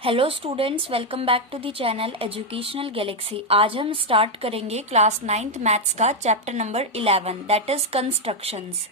Hello students, welcome back to the channel educational galaxy. आज हम start करेंगे class 9th maths का chapter number 11 that is constructions.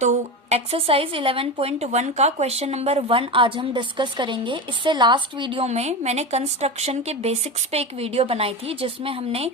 तो exercise 11.1 का question number 1 आज हम डिस्कस करेंगे। इससे लास्ट वीडियो में मैंने कंस्ट्रक्शन के बेसिक्स पे एक वीडियो बनाई थी जिसमें हमने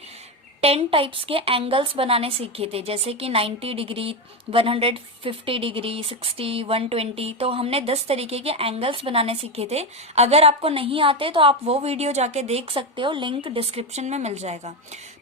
10 टाइप्स के एंगल्स बनाने सीखे थे, जैसे कि 90 डिग्री, 150 डिग्री, 60, 120। तो हमने 10 तरीके के एंगल्स बनाने सीखे थे। अगर आपको नहीं आते तो आप वो वीडियो जाके देख सकते हो, लिंक डिस्क्रिप्शन में मिल जाएगा।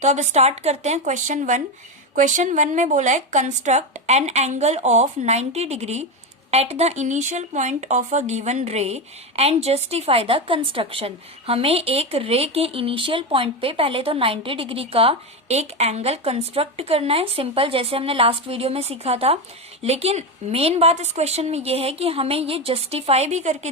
तो अब स्टार्ट करते हैं क्वेश्चन 1। क्वेश्चन 1 में बोला है construct an angle of 90 degree at the initial point of a given रे एंड जस्टिफाई द कंस्ट्रक्शन। हमें एक रे के इनिशियल पॉइंट पे पहले तो 90 डिग्री का एक एंगल कंस्ट्रक्ट करना है, सिंपल जैसे हमने लास्ट वीडियो में सीखा था। लेकिन मेन बात इस क्वेश्चन में ये है कि हमें ये जस्टिफाई भी करके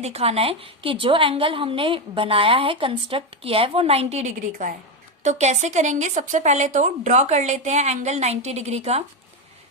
दिखाना है कि जो एंगल हमने बनाया है, कंस्ट्रक्ट किया है, वो 90 डिग्री का है। तो कैसे करेंगे? सबसे पहले तो ड्रॉ कर लेते हैं एंगल 90 डिग्री का।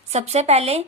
सबसे पहले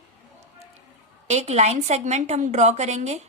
एक लाइन सेगमेंट हम ड्रॉ करेंगे,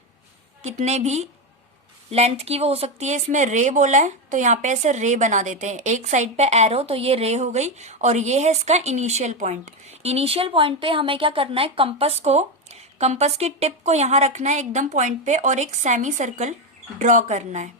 कितने भी लेंथ की वो हो सकती है। इसमें रे बोला है तो यहाँ पे ऐसे रे बना देते हैं, एक साइड पे एरो, तो ये रे हो गई। और ये है इसका इनिशियल पॉइंट। इनिशियल पॉइंट पे हमें क्या करना है, कंपस की टिप को यहाँ रखना है एकदम पॉइंट पे और एक सेमी सर्कल ड्रॉ करना है।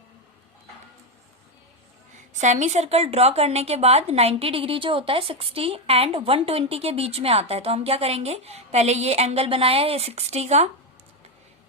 सेमी सर्कल ड्रॉ करने के बाद 90 डिग्री जो होता है 60 एंड 120 के बीच में आता है। तो हम क्या करेंगे, पहले ये एंगल बनाया ये 60 का,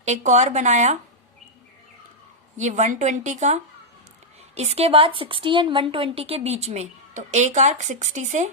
एक और बनाया ये 120 का, इसके बाद 60 एंड 120 के बीच में तो एक आर्क 60 से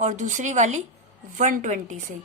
और दूसरी वाली 120 से।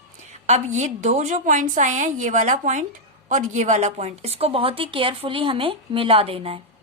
अब ये दो जो पॉइंट्स आए हैं, ये वाला पॉइंट और ये वाला पॉइंट, इसको बहुत ही केयरफुली हमें मिला देना है।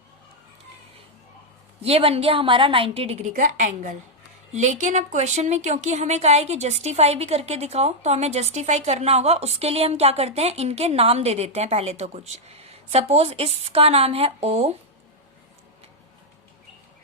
ये बन गया हमारा 90 डिग्री का एंगल। लेकिन अब क्वेश्चन में क्योंकि हमें कहा है कि जस्टिफाई भी करके दिखाओ, तो हमें जस्टिफाई करना होगा। उसके लिए हम क्या करते हैं, इनके नाम दे देते हैं पहले तो कुछ। सपोज इसका नाम है O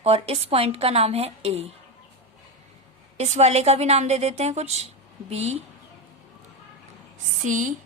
और इस पॉइंट का नाम है A। इस वाले का भी नाम दे देते हैं कुछ, B, C,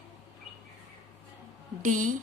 D,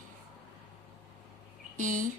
E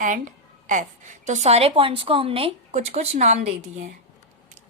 and F। तो सारे पॉइंट्स को हमने कुछ कुछ नाम दे दिए हैं।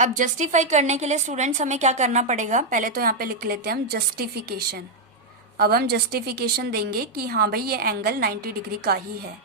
अब जस्टिफाई करने के लिए स्टूडेंट्स हमें क्या करना पड़ेगा, पहले तो यहाँ पे लिख लेते हैं हम जस्टिफिकेशन। अब हम जस्टिफिकेशन देंगे कि हाँ भाई ये एंगल 90 डिग्री का ही है।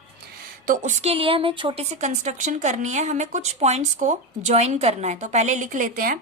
तो उसके लिए हमें छोटी सी कंस्ट्रक्शन करनी है, हमें कुछ पॉइंट्स को ज्वाइन करना है। तो पहले लिख लेते हैं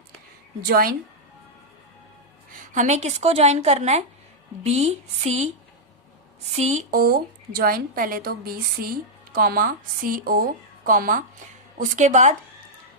ज्वाइन। हमें किसको ज्वाइन करना है, बी सी सी ओ ज्वाइन। पहले तो B C comma C O comma, उसके बाद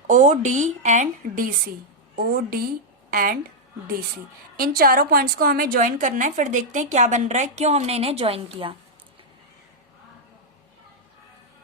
O D and D C, O D and D C. इन चारों पॉइंट्स को हमें ज्वाइन करना है। फिर देखते हैं क्या बन रहा है, क्यों हमने इन्हें ज्वाइन किया।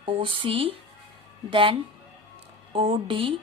O C, then O D,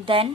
then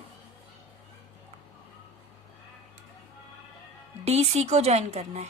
D C को ज्वाइन करना है,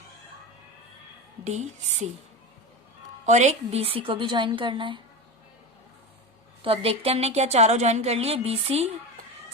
डी सी, और एक बी सी को भी ज्वाइन करना है। तो अब देखते हैं हमने क्या चारों ज्वाइन कर लिए, B C,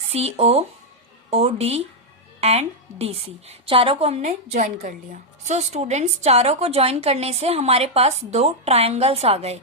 C O D and D C. चारों को हमने ज्वाइन कर लिया। सो स्टूडेंट्स, चारों को ज्वाइन करने से हमारे पास दो ट्रायंगल्स आ गए।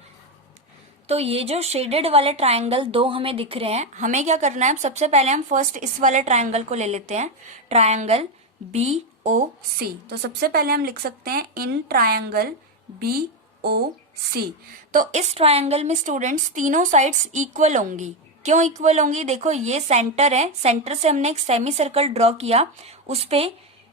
तो ये जो शेडेड वाले ट्रायंगल दो हमें दिख रहे हैं, हमें क्या करना है, सबसे पहले हम फर्स्ट इस वाले ट्रायंगल को ले लेते हैं, ट्रायंगल बी ओ सी। तो सबसे पहले हम लिख सकते हैं इन ट्रायंगल बी ओ सी। तो इस ट्रायंगल में स्टूडेंट्स तीनों साइड्स इक्वल होंगी। क्यों इक्वल होंगी, देखो ये सेंटर है, सेंटर से हमने एक सेमी सर्कल ड्रॉ किया, उस पे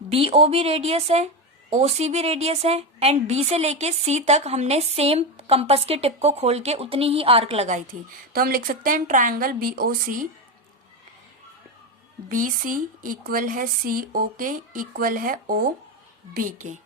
बी ओ भी रेडियस है, ओ सी भी रेडियस है, एंड बी से लेके सी तक हमने सेम कंपास के टिप को खोल के उतनी ही आर्क लगाई थी। तो हम लिख सकते हैं ट्रायंगल बी ओ सी, बी सी इक्वल है सी ओ के, इक्वल है ओ बी के।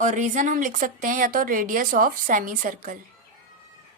और रीजन हम लिख सकते हैं या तो radius of semi circle,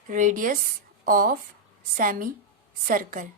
radius of semi circle.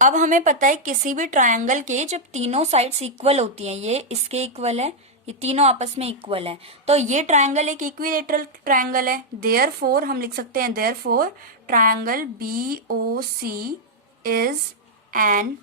अब हमें पता है किसी भी ट्रायंगल के जब तीनों साइड्स इक्वल होती हैं, ये इसके इक्वल है, ये तीनों आपस में इक्वल है, तो ये ट्रायंगल एक इक्विलेटरल ट्रायंगल है। देयरफॉर हम लिख सकते हैं therefore triangle B O C is an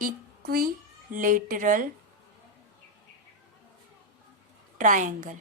equilateral triangle.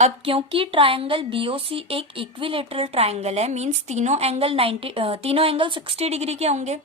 अब क्योंकि ट्रायंगल BOC एक इक्विलेटरल ट्रायंगल है, मींस तीनों एंगल 60 डिग्री के होंगे,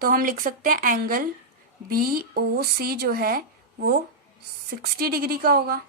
तो हम लिख सकते हैं एंगल BOC जो है वो 60 डिग्री का होगा,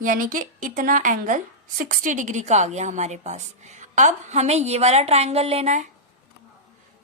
यानी कि इतना एंगल 60 डिग्री का आ गया हमारे पास। अब हमें ये वाला ट्रायंगल लेना है,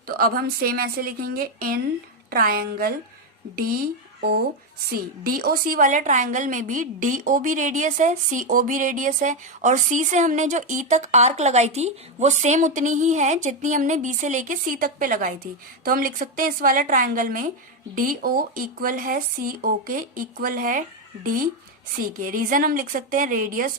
तो अब हम सेम ऐसे लिखेंगे, इन ट्रायंगल DOC वाले ट्रायंगल में भी DO भी रेडियस है, CO भी रेडियस है, और C से हमने जो E तक आर्क लगाई थी वो सेम उतनी ही है जितनी हमने B से लेके C तक पे लगाई थी। तो हम लिख सकते हैं इस वाले ट्रायंगल में DO इक्वल है CO के, इक्वल है DC के। रीजन हम लिख सकते हैं radius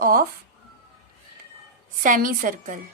of semi circle,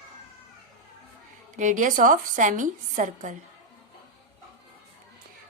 radius of semi circle.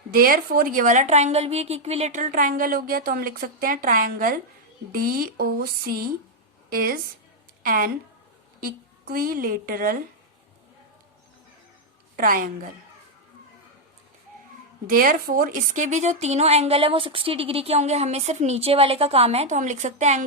Therefore ये वाला ट्रायंगल भी एक इक्विलेटरल ट्रायंगल हो गया, तो हम लिख सकते हैं triangle DOC is an equilateral triangle. Therefore इसके भी जो तीनों एंगल है वो 60 डिग्री के होंगे, हमें सिर्फ नीचे वाले का काम है, तो हम लिख सकते हैं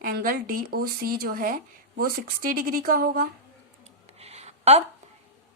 एंगल DOC जो है वो 60 डिग्री का होगा। अब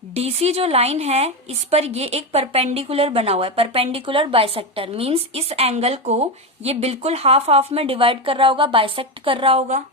DC जो लाइन है इस पर ये एक परपेंडिकुलर बना हुआ है, परपेंडिकुलर बाइसेक्टर, मींस इस एंगल को ये बिल्कुल हाफ हाफ में डिवाइड कर रहा होगा, बाइसेक्ट कर रहा होगा।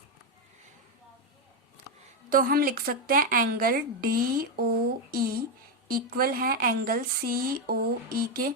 तो हम लिख सकते हैं एंगल DOE इक्वल है एंगल COE के,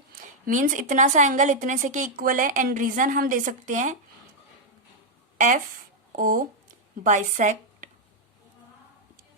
मींस इतना सा एंगल इतने से के इक्वल है, एंड रीजन हम दे सकते हैं FO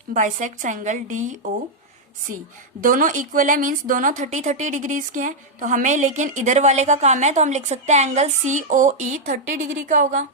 बाइसेक्ट्स एंगल DOC। दोनों इक्वल है, मींस दोनों 30 डिग्रीज के हैं, तो हमें लेकिन इधर वाले का काम है, तो हम लिख सकते हैं एंगल COE 30 डिग्री का होगा,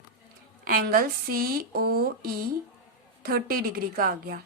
एंगल COE 30 डिग्री का आ गया।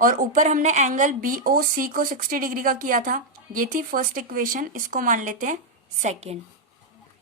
और ऊपर हमने एंगल BOC को 60 डिग्री का किया था, ये थी फर्स्ट इक्वेशन, इसको मान लेते हैं सेकेंड।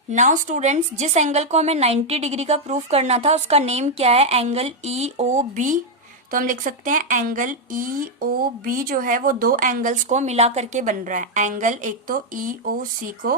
नाउ स्टूडेंट्स, जिस एंगल को हमें 90 डिग्री का प्रूफ करना था उसका नेम क्या है, एंगल EOB। तो हम लिख सकते हैं एंगल EOB जो है वो दो एंगल्स को मिला करके बन रहा है, एंगल एक तो EOC को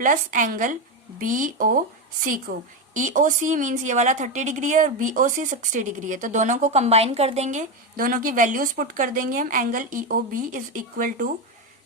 प्लस एंगल BOC को। EOC मीन्स ये वाला 30 डिग्री है और BOC 60 डिग्री है, तो दोनों को कंबाइन कर देंगे, दोनों की वैल्यूज पुट कर देंगे हम, angle EOB is equal to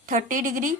30 degree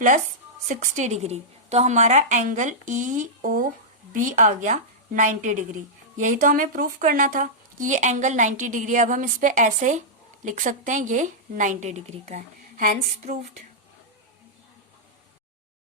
plus 60 degree, तो हमारा एंगल EOB आ गया 90 डिग्री। यही तो हमें प्रूफ करना था कि ये एंगल 90 डिग्री। अब हम इस पे ऐसे लिख सकते हैं ये 90 डिग्री का है, हैंस प्रूव्ड।